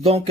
Donc,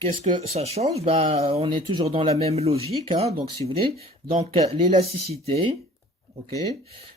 qu'est-ce que ça change? Bah, on est toujours dans la même logique, hein, donc si vous voulez. Donc, l'élasticité, ok.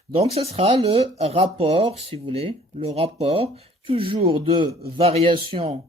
Donc, ce sera le rapport, si vous voulez, le rapport toujours de variation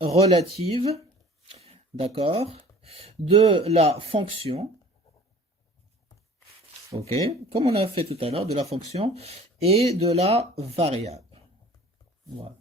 relative, d'accord, de la fonction, ok, comme on a fait tout à l'heure, de la fonction et de la variable. Voilà.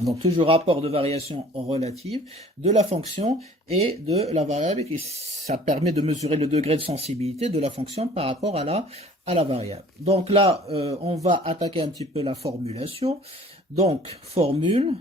Donc, toujours rapport de variation relative de la fonction et de la variable. Et ça permet de mesurer le degré de sensibilité de la fonction par rapport à la variable. Donc là, on va attaquer un petit peu la formulation. Donc, formule.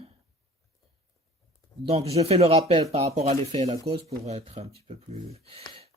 Donc, je fais le rappel par rapport à l'effet et à la cause pour être un petit peu plus,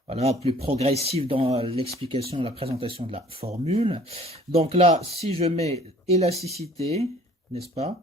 voilà, plus progressif dans l'explication, la présentation de la formule. Donc là, si je mets élasticité, n'est-ce pas,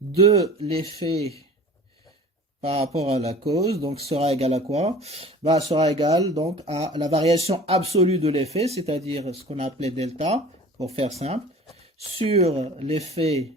de l'effet par rapport à la cause, donc sera égal à quoi? Bah, sera égal donc à la variation absolue de l'effet, c'est-à-dire ce qu'on a appelé delta, pour faire simple, sur l'effet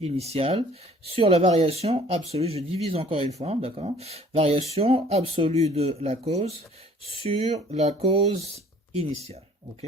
initial, sur la variation absolue, je divise encore une fois, d'accord? Variation absolue de la cause sur la cause initiale, ok?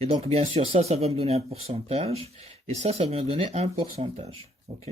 Et donc, bien sûr, ça va me donner un pourcentage, et ça va me donner un pourcentage. Ok.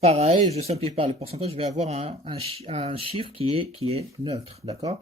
Pareil, je simplifie par les pourcentages, je vais avoir un chiffre qui est neutre. D'accord.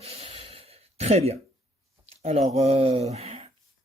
Très bien. Alors,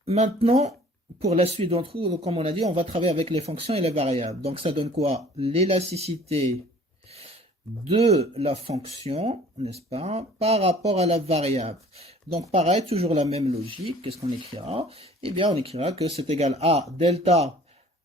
maintenant, pour la suite d'entre nous, comme on a dit, on va travailler avec les fonctions et les variables. Donc, ça donne quoi? L'élasticité de la fonction, n'est-ce pas, par rapport à la variable. Donc, pareil, toujours la même logique. Qu'est-ce qu'on écrira? Eh bien, on écrira que c'est égal à delta,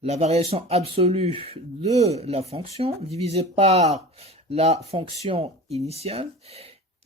la variation absolue de la fonction, divisé par la fonction initiale,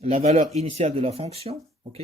la valeur initiale de la fonction, ok?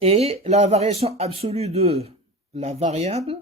Et la variation absolue de la variable,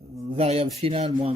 variable finale moins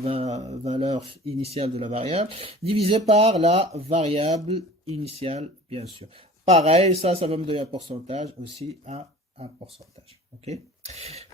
valeur initiale de la variable, divisé par la variable initiale, bien sûr. Pareil, ça va me donner un pourcentage aussi à un pourcentage. Ok.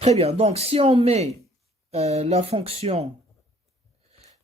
Très bien. Donc, si on met la fonction,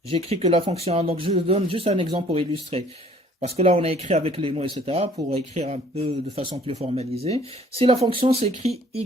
j'écris que la fonction, donc je donne juste un exemple pour illustrer. Parce que là, on a écrit avec les mots, etc., pour écrire un peu de façon plus formalisée. Si la fonction s'écrit y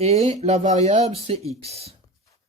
et la variable c'est x.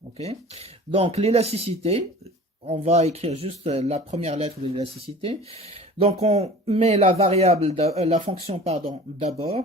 Ok. Donc, l'élasticité, on va écrire juste la première lettre de l'élasticité. Donc, on met la variable, la fonction, pardon, d'abord,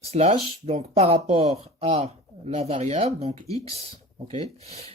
slash, donc par rapport à la variable, donc x, ok,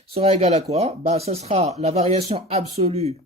sera égal à quoi? Bah, ça sera la variation absolue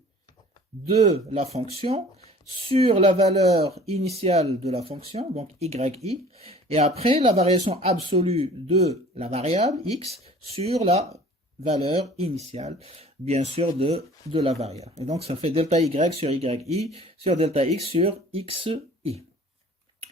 de la fonction sur la valeur initiale de la fonction, donc yi, et après la variation absolue de la variable x sur la valeur initiale, bien sûr, de la variable. Et donc, ça fait delta y sur yi sur delta x sur xi.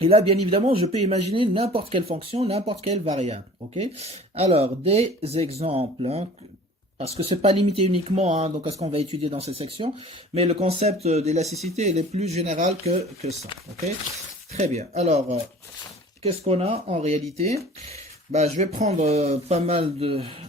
Et là, bien évidemment, je peux imaginer n'importe quelle fonction, n'importe quelle variable. Ok. Alors, des exemples, hein, parce que c'est pas limité uniquement hein, donc à ce qu'on va étudier dans cette section, mais le concept d'élasticité est plus général que ça. Ok. Très bien. Alors, qu'est-ce qu'on a en réalité? Bah, je vais prendre pas mal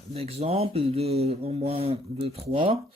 d'exemples, au moins 2, 3,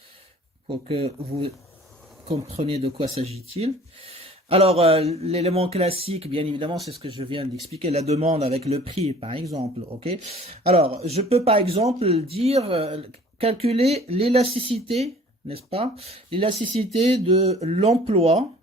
pour que vous compreniez de quoi s'agit-il. Alors, l'élément classique, bien évidemment, c'est ce que je viens d'expliquer, la demande avec le prix, par exemple. Ok. Alors, je peux par exemple dire, calculer l'élasticité, n'est-ce pas? L'élasticité de l'emploi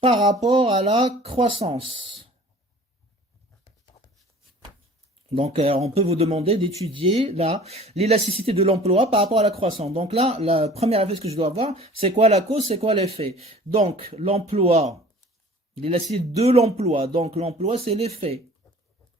par rapport à la croissance. Donc, on peut vous demander d'étudier l'élasticité de l'emploi par rapport à la croissance. Donc là, la première chose que je dois voir, c'est quoi la cause, c'est quoi l'effet. Donc, l'emploi, l'élasticité de l'emploi. Donc, l'emploi, c'est l'effet.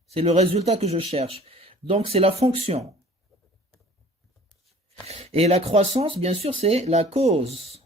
C'est le résultat que je cherche. Donc, c'est la fonction. Et la croissance, bien sûr, c'est la cause.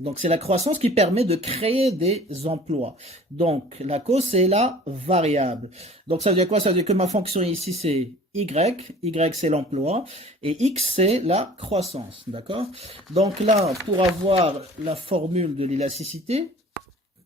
Donc, c'est la croissance qui permet de créer des emplois. Donc, la cause, c'est la variable. Donc, ça veut dire quoi? Ça veut dire que ma fonction ici, c'est y c'est l'emploi, et x, c'est la croissance. D'accord? Donc là, pour avoir la formule de l'élasticité,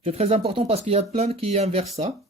c'est très important parce qu'il y a plein qui inversent ça.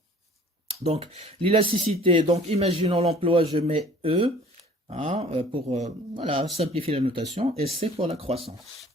Donc, l'élasticité, donc imaginons l'emploi, je mets E, hein, pour voilà, simplifier la notation, et C pour la croissance.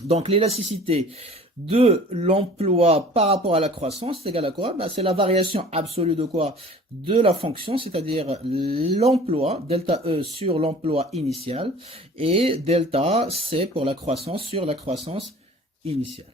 Donc l'élasticité de l'emploi par rapport à la croissance, c'est égal à quoi? Bah, c'est la variation absolue de quoi? De la fonction, c'est-à-dire l'emploi, delta E sur l'emploi initial, et delta C pour la croissance sur la croissance initiale.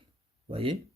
Vous voyez?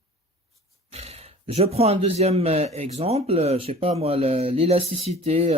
Je prends un deuxième exemple, je sais pas moi, l'élasticité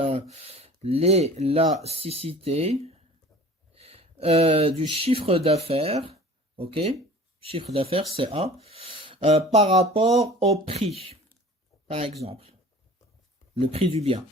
du chiffre d'affaires, ok? Chiffre d'affaires, c'est A, par rapport au prix, par exemple, le prix du bien.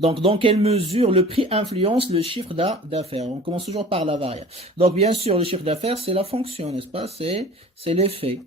Donc, dans quelle mesure le prix influence le chiffre d'affaires? On commence toujours par la variable. Donc, bien sûr, le chiffre d'affaires, c'est la fonction, n'est-ce pas? C'est l'effet.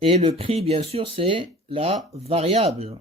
Et le prix, bien sûr, c'est la variable.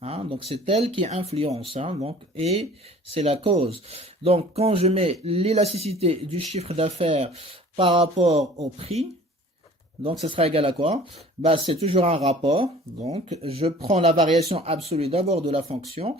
Hein? Donc, c'est elle qui influence. Hein? Donc, et c'est la cause. Donc, quand je mets l'élasticité du chiffre d'affaires par rapport au prix, donc ce sera égal à quoi? Bah, c'est toujours un rapport. Donc, je prends la variation absolue d'abord de la fonction.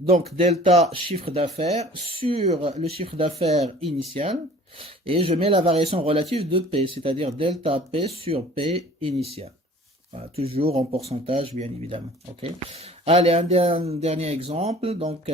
Donc, delta chiffre d'affaires sur le chiffre d'affaires initial. Et je mets la variation relative de P, c'est-à-dire delta P sur P initial. Voilà, toujours en pourcentage, bien évidemment. Ok. Allez, un dernier exemple. Donc,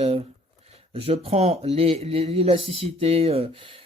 je prends l'élasticité,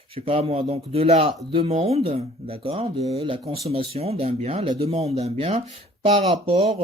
je sais pas moi, donc de la demande, d'accord, de la consommation d'un bien, la demande d'un bien par rapport,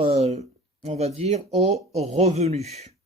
on va dire, au revenu.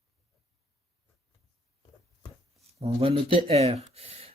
On va noter R.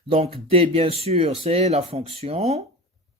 Donc, D, bien sûr, c'est la fonction,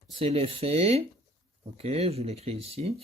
c'est l'effet. Ok, je l'écris ici.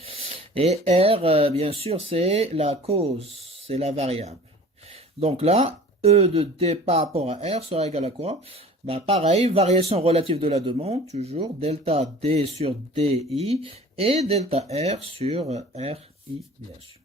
Et R, bien sûr, c'est la cause, c'est la variable. Donc là, E de D par rapport à R sera égal à quoi? Ben, pareil, variation relative de la demande, toujours, delta D sur DI et delta R sur RI, bien sûr.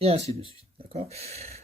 Et ainsi de suite, d'accord?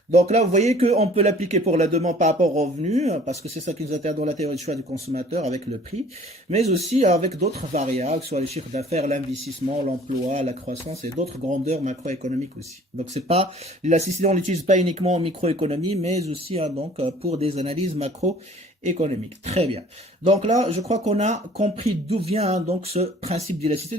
Donc là, vous voyez qu'on peut l'appliquer pour la demande par rapport au revenu, parce que c'est ça qui nous intéresse dans la théorie du choix du consommateur avec le prix, mais aussi avec d'autres variables, soit les chiffres d'affaires, l'investissement, l'emploi, la croissance et d'autres grandeurs macroéconomiques aussi. Donc c'est pas, l'élasticité, on l'utilise pas uniquement en microéconomie, mais aussi donc pour des analyses macroéconomiques. Très bien. Donc là, je crois qu'on a compris d'où vient donc ce principe d'élasticité.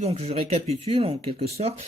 Donc je récapitule en quelque sorte.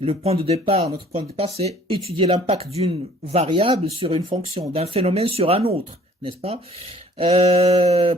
Le point de départ, notre point de départ, c'est étudier l'impact d'une variable sur une fonction, d'un phénomène sur un autre, n'est-ce pas?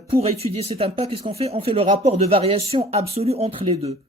Pour étudier cet impact, qu'est-ce qu'on fait? On fait le rapport de variation absolue entre les deux.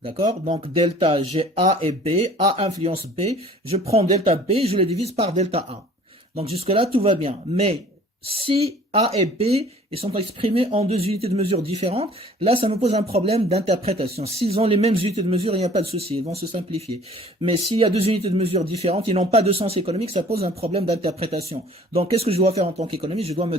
D'accord? Donc, delta, j'ai A et B, A influence B. Je prends delta B, je le divise par delta A. Donc, jusque-là, tout va bien. Mais si A et B ils sont exprimés en deux unités de mesure différentes, là, ça me pose un problème d'interprétation. S'ils ont les mêmes unités de mesure, il n'y a pas de souci, ils vont se simplifier. Mais s'il y a deux unités de mesure différentes, ils n'ont pas de sens économique, ça pose un problème d'interprétation. Donc, qu'est-ce que je dois faire en tant qu'économiste? Je dois me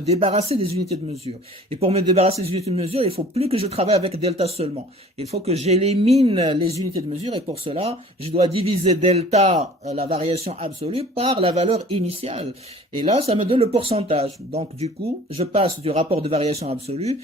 débarrasser des unités de mesure. Et pour me débarrasser des unités de mesure, il ne faut plus que je travaille avec delta seulement. Il faut que j'élimine les unités de mesure et pour cela, je dois diviser delta, la variation absolue, par la valeur initiale. Et là, ça me donne le pourcentage. Donc, du coup, je passe du rapport de variation absolue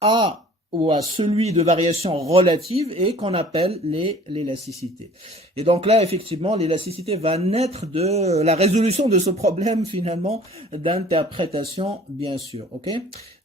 à ou à celui de variation relative et qu'on appelle l'élasticité. Et donc là, effectivement, l'élasticité va naître de la résolution de ce problème finalement d'interprétation, bien sûr. Ok?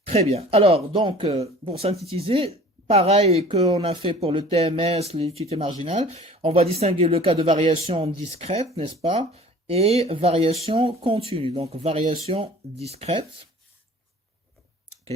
Très bien. Alors, donc, pour synthétiser, pareil qu'on a fait pour le TMS, l'utilité marginale, on va distinguer le cas de variation discrète, n'est-ce pas? Et variation continue. Donc, variation discrète. OK.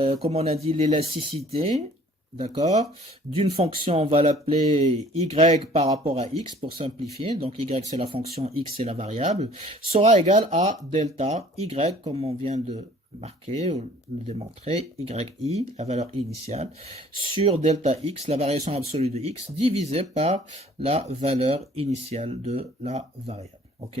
Comme on a dit, l'élasticité, d'accord, d'une fonction, on va l'appeler y par rapport à x pour simplifier. Donc, y c'est la fonction, x c'est la variable, sera égal à delta y, comme on vient de marquer ou le démontrer, yi, la valeur initiale, sur delta x, la variation absolue de x, divisé par la valeur initiale de la variable. OK?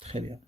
Très bien.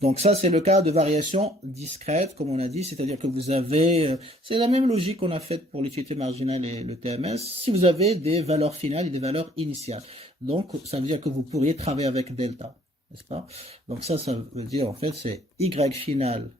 Donc ça, c'est le cas de variation discrète, comme on a dit, c'est-à-dire que vous avez, c'est la même logique qu'on a faite pour l'utilité marginale et le TMS, si vous avez des valeurs finales et des valeurs initiales. Donc, ça veut dire que vous pourriez travailler avec delta, n'est-ce pas? Donc ça veut dire, en fait, c'est y final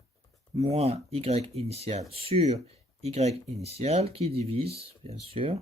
moins y initial sur y initial qui divise, bien sûr,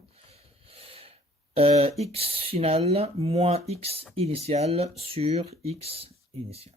x final moins x initial sur x initial.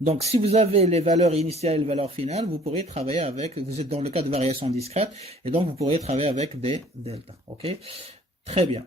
Donc, si vous avez les valeurs initiales et les valeurs finales, vous pourrez travailler avec, vous êtes dans le cas de variation discrète, et donc vous pourrez travailler avec des deltas. Ok? Très bien.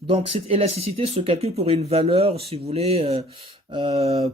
Donc, cette élasticité se calcule pour une valeur, si vous voulez,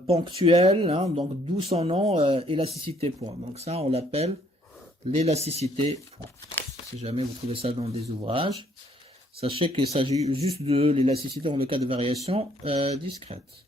ponctuelle, hein, donc d'où son nom, élasticité point. Donc ça, on l'appelle l'élasticité point. Si jamais vous trouvez ça dans des ouvrages, sachez qu'il s'agit juste de l'élasticité dans le cas de variation discrète.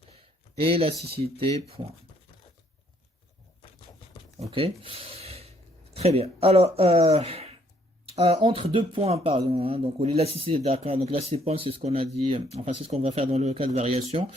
Élasticité point. Ok, très bien. Alors, entre deux points, pardon, hein, donc l'élasticité d'accord, donc l'élasticité point, c'est ce qu'on a dit, enfin c'est ce qu'on va faire dans le cas de variation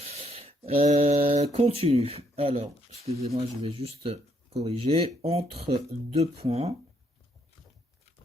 continue. Alors, excusez-moi, je vais juste corriger, entre deux points,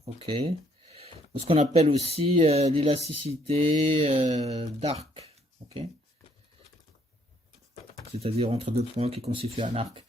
ok, ce qu'on appelle aussi l'élasticité d'arc, ok, c'est-à-dire entre deux points qui constituent un arc.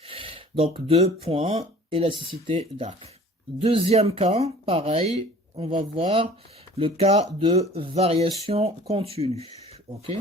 Donc, deux points, élasticité d'arc. Deuxième cas, pareil, on va voir le cas de variation continue. Ok,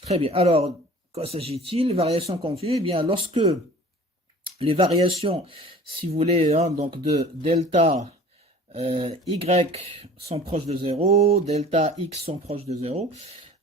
très bien. Alors, quoi s'agit-il? Variation continue, eh bien, lorsque les variations, si vous voulez, hein, donc de delta y sont proches de 0, delta x sont proches de 0.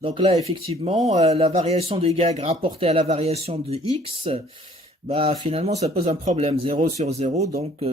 Donc là, effectivement, la variation de y rapportée à la variation de x, bah finalement ça pose un problème, 0 sur 0, donc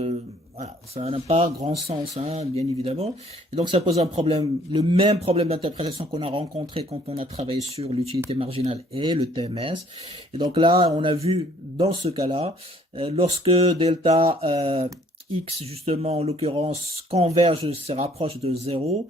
voilà, ça n'a pas grand sens, hein, bien évidemment, et donc ça pose un problème, le même problème d'interprétation qu'on a rencontré quand on a travaillé sur l'utilité marginale et le TMS, et donc là on a vu dans ce cas-là, lorsque delta x justement en l'occurrence converge, se rapproche de 0,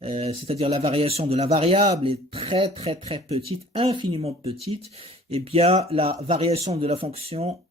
c'est-à-dire la variation de la variable est très très très petite, infiniment petite, et bien la variation de la fonction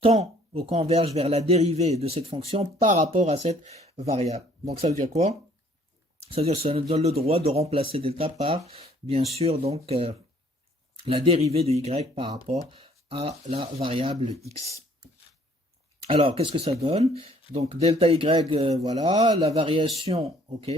tend ou converge vers la dérivée de cette fonction par rapport à cette variable. Donc ça veut dire quoi? Ça veut dire que ça nous donne le droit de remplacer delta par, bien sûr, donc la dérivée de y par rapport à la variable x. Alors, qu'est-ce que ça donne? Donc delta y, voilà, la variation, ok.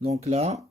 Donc là,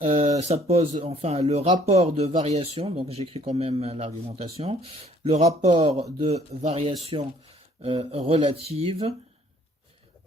ça pose, enfin, le rapport de variation, donc j'écris quand même l'argumentation, le rapport de variation relative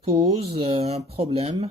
pose un problème,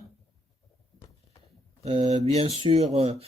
bien sûr,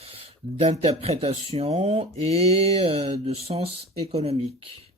d'interprétation et de sens économique.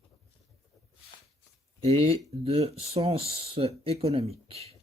Et de sens économique.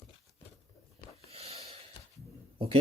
Ok?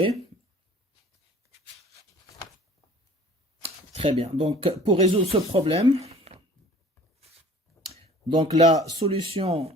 Très bien. Donc, pour résoudre ce problème, donc la solution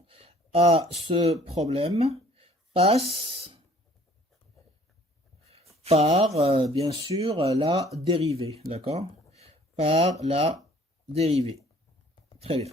à ce problème passe par, bien sûr, la dérivée. D'accord? Par la dérivée. Très bien.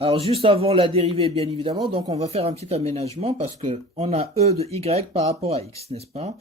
Alors, juste avant la dérivée, bien évidemment, donc on va faire un petit aménagement parce qu'on a E de Y par rapport à X, n'est-ce pas?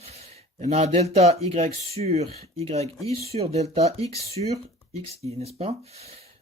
On a delta Y sur YI sur delta X sur XI, n'est-ce pas?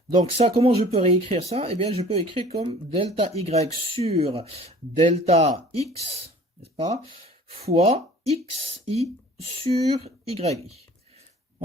Donc ça, comment je peux réécrire ça? Eh bien, je peux écrire comme delta Y sur delta X, n'est-ce pas? Fois XI sur YI.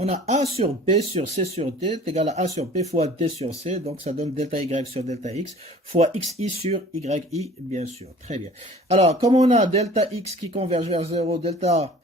On a A sur B sur C sur D est égal à A sur B fois D sur C. Donc, ça donne delta Y sur delta X fois XI sur YI, bien sûr. Très bien. Alors, comme on a delta X qui converge vers 0, delta,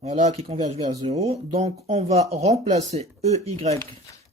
voilà, qui converge vers 0. Donc, on va remplacer EY,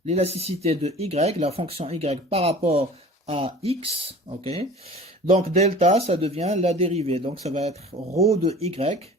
l'élasticité de Y, la fonction Y par rapport à X. OK. Donc, delta, ça devient la dérivée. Donc, ça va être ρ de Y.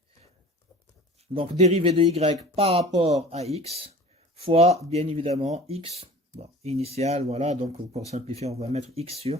Donc, dérivée de y par rapport à x, fois, bien évidemment, x, bon, initial, voilà, donc pour simplifier, on va mettre x sur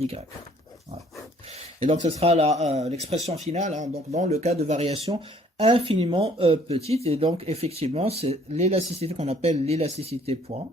y. Voilà. Et donc, ce sera l'expression finale, hein, donc dans le cas de variation infiniment petite, et donc, effectivement, c'est l'élasticité qu'on appelle l'élasticité point.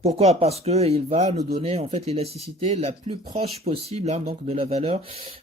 Pourquoi? Parce qu'il va nous donner en fait l'élasticité la plus proche possible, hein, donc de la valeur,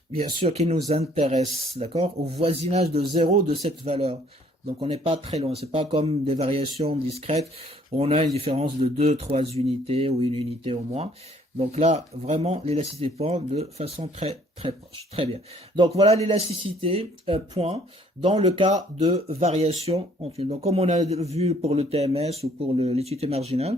bien sûr, qui nous intéresse, d'accord, au voisinage de 0 de cette valeur. Donc on n'est pas très loin, c'est pas comme des variations discrètes où on a une différence de 2, 3 unités ou une unité au moins. Donc là, vraiment, l'élasticité point de façon très, très proche. Très bien. Donc voilà l'élasticité point dans le cas de variation continue. Donc comme on a vu pour le TMS ou pour l'étude marginale,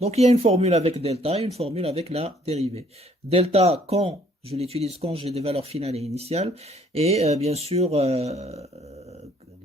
donc il y a une formule avec delta et une formule avec la dérivée. Delta quand je l'utilise quand j'ai des valeurs finales et initiales. Et bien sûr,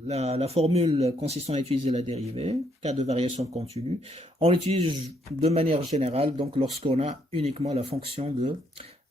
la formule consistant à utiliser la dérivée, cas de variation continue, on l'utilise de manière générale, donc lorsqu'on a uniquement la fonction de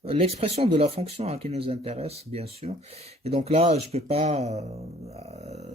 l'expression de la fonction qui nous intéresse, bien sûr. Et donc là, je ne peux pas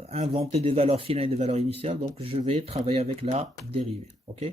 inventer des valeurs finales et des valeurs initiales, donc je vais travailler avec la dérivée. Ok?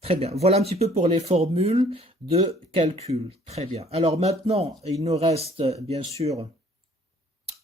Très bien. Voilà un petit peu pour les formules de calcul. Très bien. Alors maintenant, il nous reste bien sûr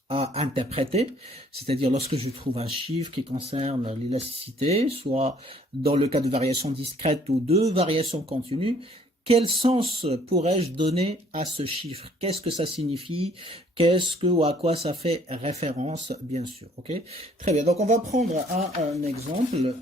à interpréter, c'est-à-dire lorsque je trouve un chiffre qui concerne l'élasticité, soit dans le cas de variation discrète ou de variation continue, quel sens pourrais-je donner à ce chiffre? Qu'est-ce que ça signifie? Qu'est-ce que ou à quoi ça fait référence, bien sûr. Ok? Très bien. Donc on va prendre un exemple,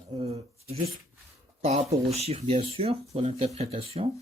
juste par rapport au chiffre, bien sûr, pour l'interprétation.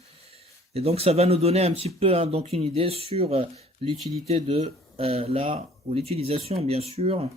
Et donc, ça va nous donner un petit peu donc une idée sur l'utilité de l'utilisation, bien sûr,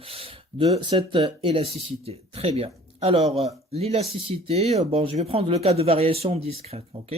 de cette élasticité. Très bien. Alors, l'élasticité, bon, je vais prendre le cas de variation discrète, ok?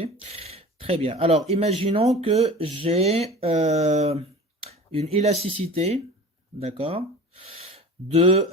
Très bien. Alors, imaginons que j'ai une élasticité, d'accord, de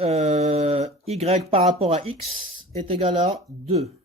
y par rapport à x est égal à 2.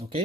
Ok?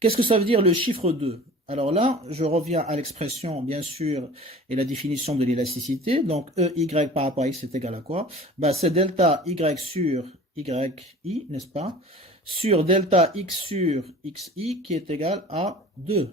Qu'est-ce que ça veut dire le chiffre 2? Alors là, je reviens à l'expression, bien sûr, et la définition de l'élasticité. Donc, EY par rapport à X est égal à quoi? Ben, c'est delta Y sur YI, n'est-ce pas? Sur delta X sur XI qui est égal à 2,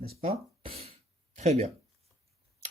n'est-ce pas? Très bien.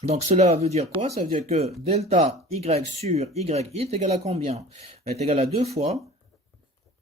Donc, cela veut dire quoi? Ça veut dire que delta Y sur YI est égal à combien? Elle est égal à 2 fois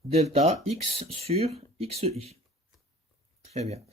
delta X sur XI. Très bien.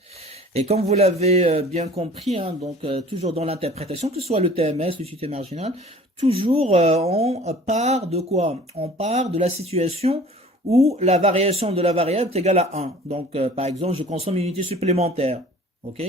Et comme vous l'avez bien compris, hein, donc toujours dans l'interprétation, que ce soit le TMS, l'utilité marginale, toujours on part de quoi? On part de la situation où la variation de la variable est égale à 1. Donc par exemple, je consomme une unité supplémentaire. Ok?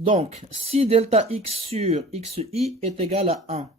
Donc si delta x sur xi est égal à 1,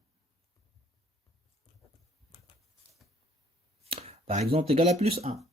par exemple, égal à plus 1.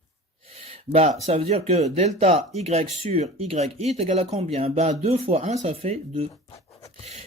Bah, ça veut dire que delta y sur yi est égal à combien? Bah, 2 fois 1, ça fait 2.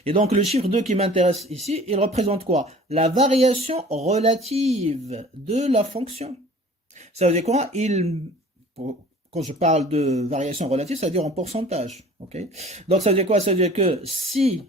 Et donc, le chiffre 2 qui m'intéresse ici, il représente quoi? La variation relative de la fonction. Ça veut dire quoi? Quand je parle de variation relative, ça veut dire en pourcentage. Okay? Donc, ça veut dire quoi? Ça veut dire que si,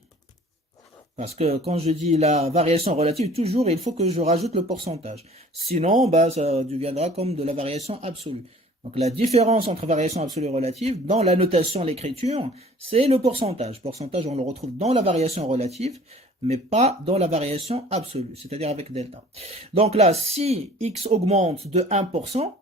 parce que quand je dis la variation relative, toujours, il faut que je rajoute le pourcentage. Sinon, bah, ça deviendra comme de la variation absolue. Donc la différence entre variation absolue et relative, dans la notation, l'écriture, c'est le pourcentage. Pourcentage, on le retrouve dans la variation relative, mais pas dans la variation absolue, c'est-à-dire avec delta. Donc là, si x augmente de 1%,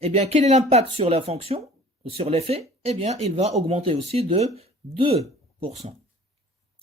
eh bien, quel est l'impact sur la fonction, sur l'effet? Eh bien, il va augmenter aussi de 2%.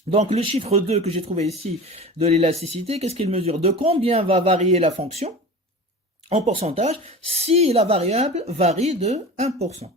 Donc le chiffre 2 que j'ai trouvé ici de l'élasticité, qu'est-ce qu'il mesure? De combien va varier la fonction en pourcentage si la variable varie de 1%.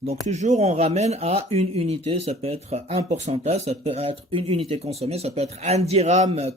Donc toujours on ramène à une unité, ça peut être un pourcentage, ça peut être une unité consommée, ça peut être un dirham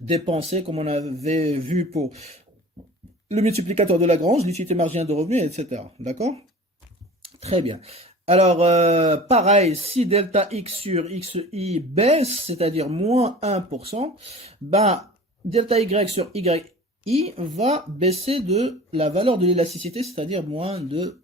dépensé comme on avait vu pour le multiplicateur de Lagrange, l'utilité marginale de revenu, etc. D'accord? Très bien. Alors, pareil, si delta x sur xi baisse, c'est-à-dire moins 1%, ben, delta y sur yi va baisser de la valeur de l'élasticité, c'est-à-dire moins 2%.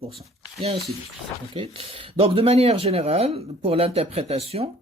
Et ainsi de suite. Okay? Donc, de manière générale, pour l'interprétation,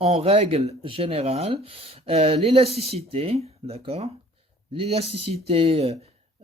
en règle générale, l'élasticité, d'accord? L'élasticité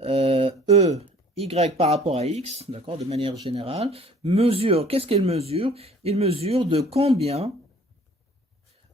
E y par rapport à x, d'accord, de manière générale, mesure, qu'est-ce qu'elle mesure? Il mesure de combien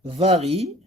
varie,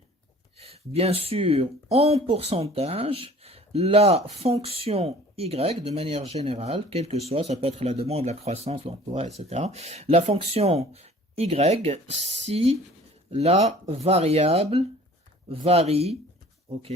bien sûr, en pourcentage, la fonction y, de manière générale, quelle que soit, ça peut être la demande, la croissance, l'emploi, etc. La fonction y, si la variable varie, ok,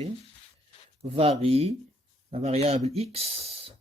varie, la variable x,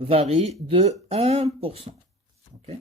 varie de 1%. Okay?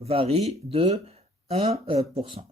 Varie de 1%.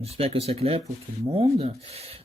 J'espère que c'est clair pour tout le monde.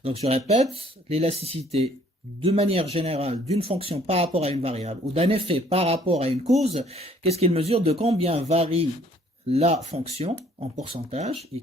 Donc, je répète, l'élasticité, de manière générale, d'une fonction par rapport à une variable ou d'un effet par rapport à une cause, qu'est-ce qu'il mesure? De combien varie la fonction en pourcentage, y,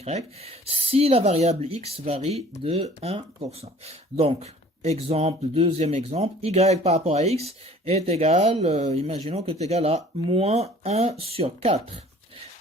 si la variable x varie de 1%. Donc, exemple, deuxième exemple, y par rapport à x est égal, imaginons que c'est égal à moins 1 sur 4.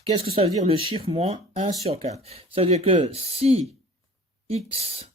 Qu'est-ce que ça veut dire le chiffre moins 1 sur 4? Ça veut dire que si x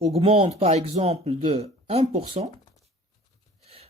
augmente par exemple de 1%,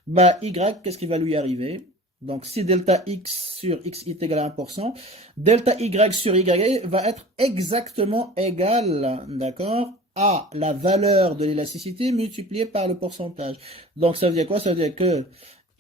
bah y, qu'est-ce qui va lui arriver? Donc si delta x sur x est égal à 1%, delta y sur y va être exactement égal, d'accord, à la valeur de l'élasticité multipliée par le pourcentage. Donc ça veut dire quoi? Ça veut dire que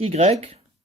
y,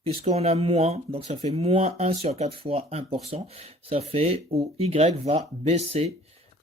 puisqu'on a moins, donc ça fait moins 1 sur 4 fois 1%, ça fait où y va baisser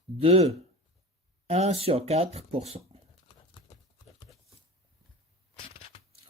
de 1 sur 4%.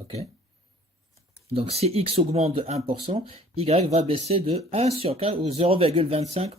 Ok. Donc si x augmente de 1%, y va baisser de 1 sur 4 ou 0,25%.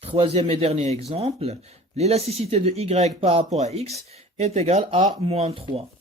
Troisième et dernier exemple, l'élasticité de y par rapport à x est égale à moins 3.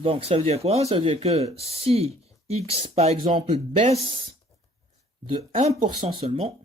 Donc ça veut dire quoi? Ça veut dire que si x par exemple baisse de 1% seulement,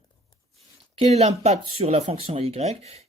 quel est l'impact sur la fonction y?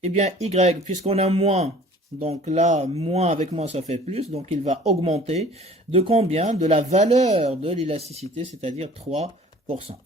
Eh bien y, puisqu'on a moins, donc là, moins avec moins, ça fait plus. Donc, il va augmenter de combien? De la valeur de l'élasticité, c'est-à-dire 3%.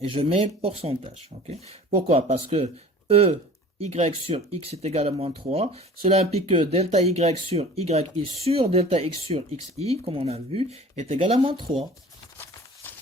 Et je mets pourcentage. Okay? Pourquoi? Parce que E, Y sur X est égal à moins 3. Cela implique que delta Y sur YI sur delta X sur XI, comme on a vu, est égal à moins 3.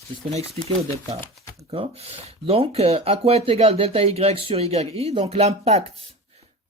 C'est ce qu'on a expliqué au départ. D'accord? Donc, à quoi est égal delta Y sur YI? Donc, l'impact.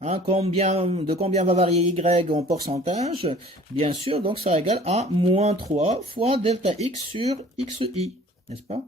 Hein, de combien va varier y en pourcentage? Bien sûr, donc ça égale à moins 3 fois delta x sur xi, n'est-ce pas?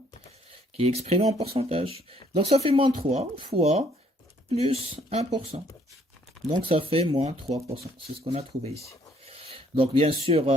Qui est exprimé en pourcentage. Donc ça fait moins 3 fois plus 1%. Donc ça fait moins 3%. C'est ce qu'on a trouvé ici. Donc bien sûr,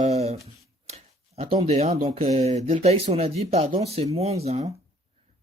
attendez, hein, donc delta x on a dit, pardon, c'est moins 1.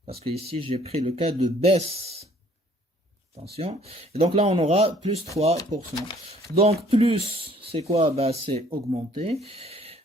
Parce que ici j'ai pris le cas de baisse. Attention. Et donc là, on aura plus 3%. Donc, plus, c'est quoi? Bah, c'est augmenter.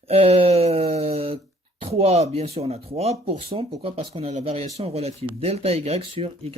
3, bien sûr, on a 3%. Pourquoi? Parce qu'on a la variation relative delta y sur yi,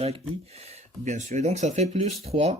bien sûr. Et donc, ça fait plus 3%.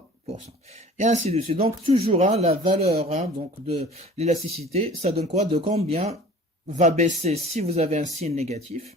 Et ainsi de suite. Donc, toujours, hein, la valeur donc de l'élasticité, ça donne quoi? De combien va baisser si vous avez un signe négatif?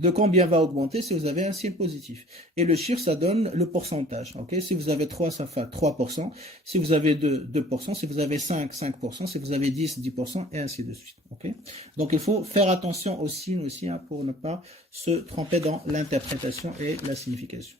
De combien va augmenter si vous avez un signe positif. Et le chiffre, ça donne le pourcentage. Okay? Si vous avez 3, ça fait 3%. Si vous avez 2, 2%. Si vous avez 5, 5%. Si vous avez 10, 10%. Et ainsi de suite. Okay? Donc, il faut faire attention aux signes aussi hein, pour ne pas se tromper dans l'interprétation et la signification.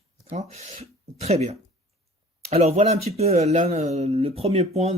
Très bien. Alors, voilà un petit peu le premier point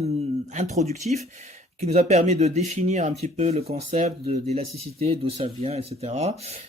introductif qui nous a permis de définir un petit peu le concept d'élasticité, d'où ça vient, etc.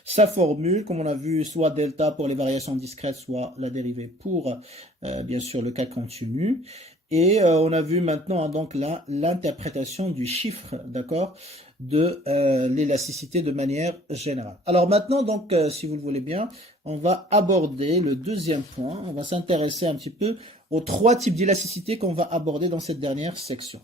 Sa formule, comme on a vu, soit delta pour les variations discrètes, soit la dérivée pour, bien sûr, le cas continu. Et on a vu maintenant donc l'interprétation du chiffre, d'accord, de l'élasticité de manière générale. Alors maintenant, donc, si vous le voulez bien, on va aborder le deuxième point. On va s'intéresser un petit peu aux 3 types d'élasticité qu'on va aborder dans cette dernière section.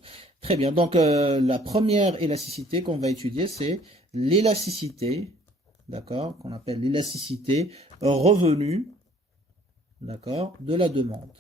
Très bien, donc la première élasticité qu'on va étudier, c'est l'élasticité, d'accord, qu'on appelle l'élasticité revenue, d'accord, de la demande.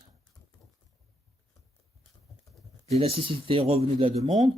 L'élasticité revenue de la demande,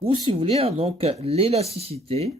ou si vous voulez, hein, donc l'élasticité,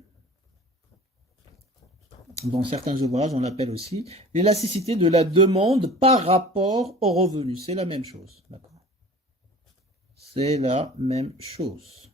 dans certains ouvrages on l'appelle aussi, l'élasticité de la demande par rapport au revenu, c'est la même chose, d'accord. C'est la même chose.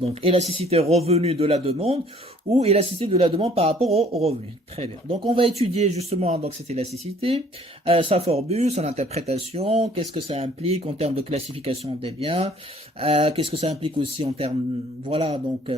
Donc, élasticité revenue de la demande ou élasticité de la demande par rapport au revenu. Très bien. Donc, on va étudier justement donc, cette élasticité, sa formule, son interprétation, qu'est-ce que ça implique en termes de classification des biens, qu'est-ce que ça implique aussi en termes, voilà, donc,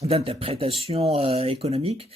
d'interprétation économique.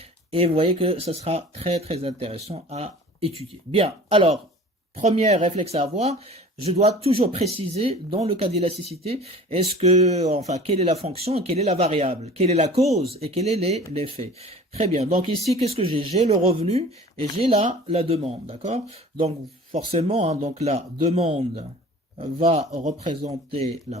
Et vous voyez que ça sera très, très intéressant à étudier. Bien, alors, premier réflexe à avoir, je dois toujours préciser dans le cas d'élasticité, quelle est la fonction et quelle est la variable, quelle est la cause et quel est l'effet. Très bien. Donc ici, qu'est-ce que j'ai? J'ai le revenu et j'ai la demande, d'accord? Donc forcément, hein, donc la demande va représenter la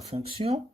fonction,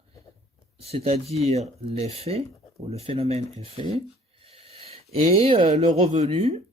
c'est-à-dire l'effet ou le phénomène effet, et le revenu,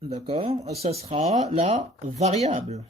d'accord, ça sera la variable,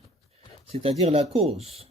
c'est-à-dire la cause.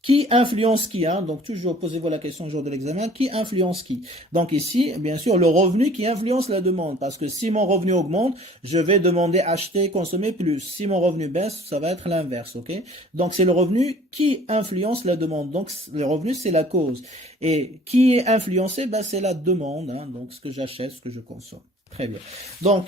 Qui influence qui, hein? Donc toujours posez-vous la question au jour de l'examen, qui influence qui? Donc ici, bien sûr, le revenu qui influence la demande, parce que si mon revenu augmente, je vais demander acheter, consommer plus. Si mon revenu baisse, ça va être l'inverse, ok? Donc c'est le revenu qui influence la demande. Donc le revenu, c'est la cause. Et qui est influencé? Ben, c'est la demande, hein? Donc ce que j'achète, ce que je consomme. Très bien. Donc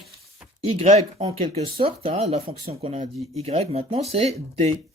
Y, en quelque sorte, hein, la fonction qu'on a dit Y, maintenant, c'est D.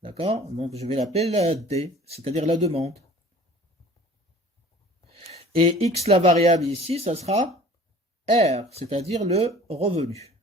D'accord? Donc, je vais l'appeler D, c'est-à-dire la demande. Et X, la variable ici, ça sera R, c'est-à-dire le revenu.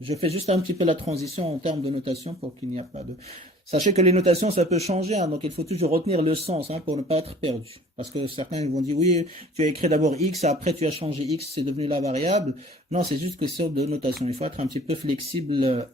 Je fais juste un petit peu la transition en termes de notation pour qu'il n'y a pas de... Sachez que les notations, ça peut changer, hein, donc il faut toujours retenir le sens pour ne pas être perdu. Parce que certains vont dire, oui, tu as écrit d'abord X, après tu as changé X, c'est devenu la variable. Non, c'est juste question de notation. Il faut être un petit peu flexible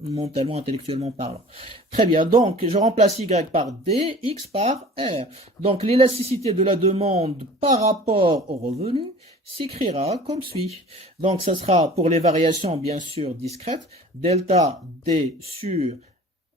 mentalement, intellectuellement parlant. Très bien, donc je remplace Y par D, X par R. Donc l'élasticité de la demande par rapport au revenu s'écrira comme suit. Donc ça sera pour les variations bien sûr discrètes, delta D sur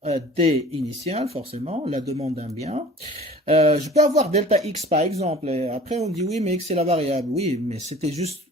D initial, forcément, la demande d'un bien. Je peux avoir delta X par exemple, et après on dit oui mais X c'est la variable. Oui, mais c'était juste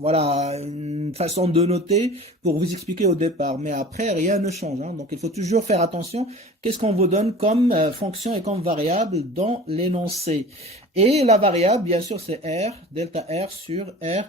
voilà, une façon de noter pour vous expliquer au départ. Mais après, rien ne change, hein. Donc, il faut toujours faire attention. Qu'est-ce qu'on vous donne comme fonction et comme variable dans l'énoncé? Et la variable, bien sûr, c'est R, delta R sur R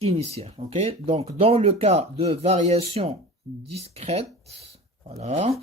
initial. OK? Donc, dans le cas de variation discrète, voilà,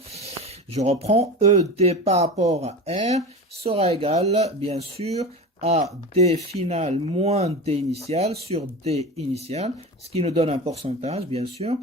je reprends ED par rapport à R sera égal, bien sûr, à D final moins D initial sur D initial, ce qui nous donne un pourcentage, bien sûr,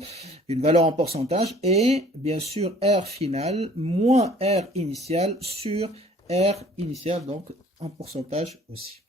une valeur en pourcentage, et bien sûr R final moins R initial sur R initial, donc en pourcentage aussi.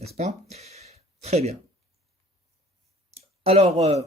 N'est-ce pas? Très bien. Alors,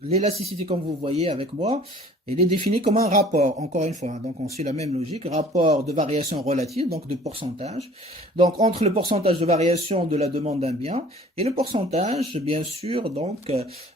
l'élasticité, comme vous voyez avec moi, elle est définie comme un rapport, encore une fois. Hein. Donc, on suit la même logique. Rapport de variation relative, donc de pourcentage. Donc, entre le pourcentage de variation de la demande d'un bien et le pourcentage, bien sûr, donc,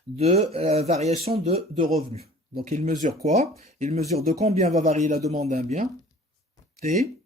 de variation de revenus. Donc, il mesure quoi? Il mesure de combien va varier la demande d'un bien. T.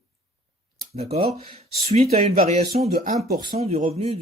D'accord? Suite à une variation de 1% du revenu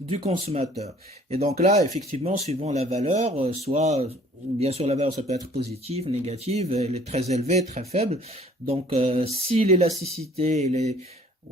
du consommateur. Et donc là, effectivement, suivant la valeur, soit, bien sûr, la valeur, ça peut être positive, négative, elle est très élevée, très faible. Donc, si l'élasticité,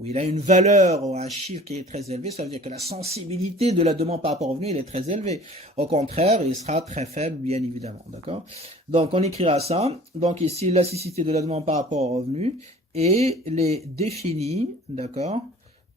il a une valeur ou un chiffre qui est très élevé, ça veut dire que la sensibilité de la demande par rapport au revenu, elle est très élevée. Au contraire, il sera très faible, bien évidemment. D'accord? Donc, on écrira ça. Donc, ici, l'élasticité de la demande par rapport au revenu, et les définit, d'accord,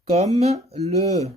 comme le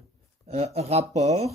rapport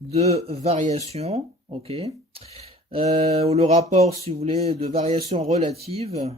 de variation, ok, ou le rapport, si vous voulez, de variation relative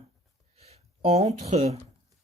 entre,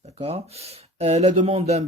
d'accord, la demande d'un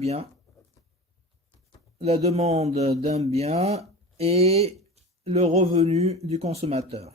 bien et le revenu du consommateur.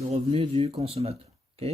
Le revenu du consommateur, ok.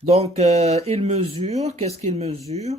Donc, il mesure, qu'est-ce qu'il mesure?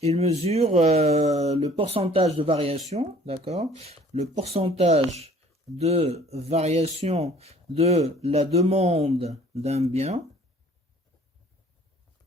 Il mesure le pourcentage de variation, d'accord? Le pourcentage de variation de la demande d'un bien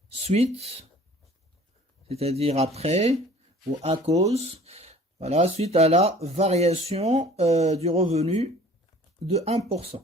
suite, c'est-à-dire après ou à cause, voilà, suite à la variation du revenu de 1%.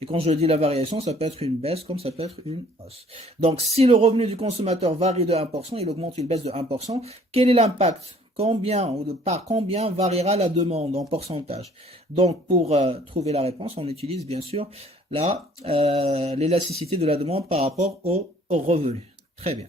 Et quand je dis la variation, ça peut être une baisse comme ça peut être une hausse. Donc, si le revenu du consommateur varie de 1%, il augmente, il baisse de 1%, quel est l'impact? Combien ou par combien variera la demande en pourcentage? Donc, pour trouver la réponse, on utilise bien sûr l'élasticité de la demande par rapport au revenu. Très bien.